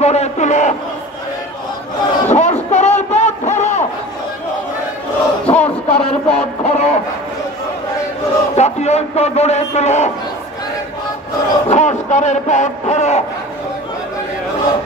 গড়ে তুলো, সংস্কারের পথ ধরো, সংস্কারের পথ ধরো, জাতীয় ঐক্য গড়ে তুলো, সংস্কারের পথ ধরো,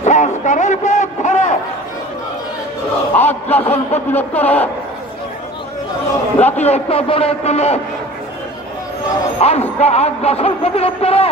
সংস্কারের পথ ধরো, আগ্রাসন প্রতিরোধ করো, জাতীয় ঐক্য গড়ে তুলো, আগ্রাসন প্রতিরোধ করো,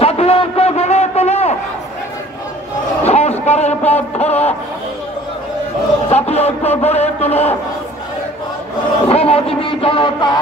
জাতীয় ঐক্য গড়ে তোলো, সংস্কারের পথ ধরো, জাতীয় ঐক্য গড়ে তোলো, শ্রমজীবী জনতা,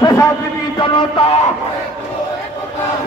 পেশাজীবী জনতা,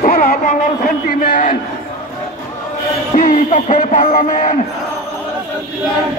সারা বাংলার সেন্টিমেন্ট, তিন পক্ষের পার্লামেন্ট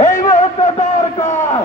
এই মুহূর্তে দরকার,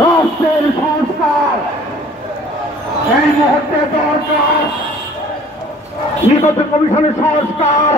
রাষ্ট্রের সংস্কার এই মুহূর্তে দরকার, নির্বাচন কমিশনের সংস্কার,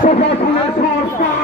প্রশাসনের সংস্কার,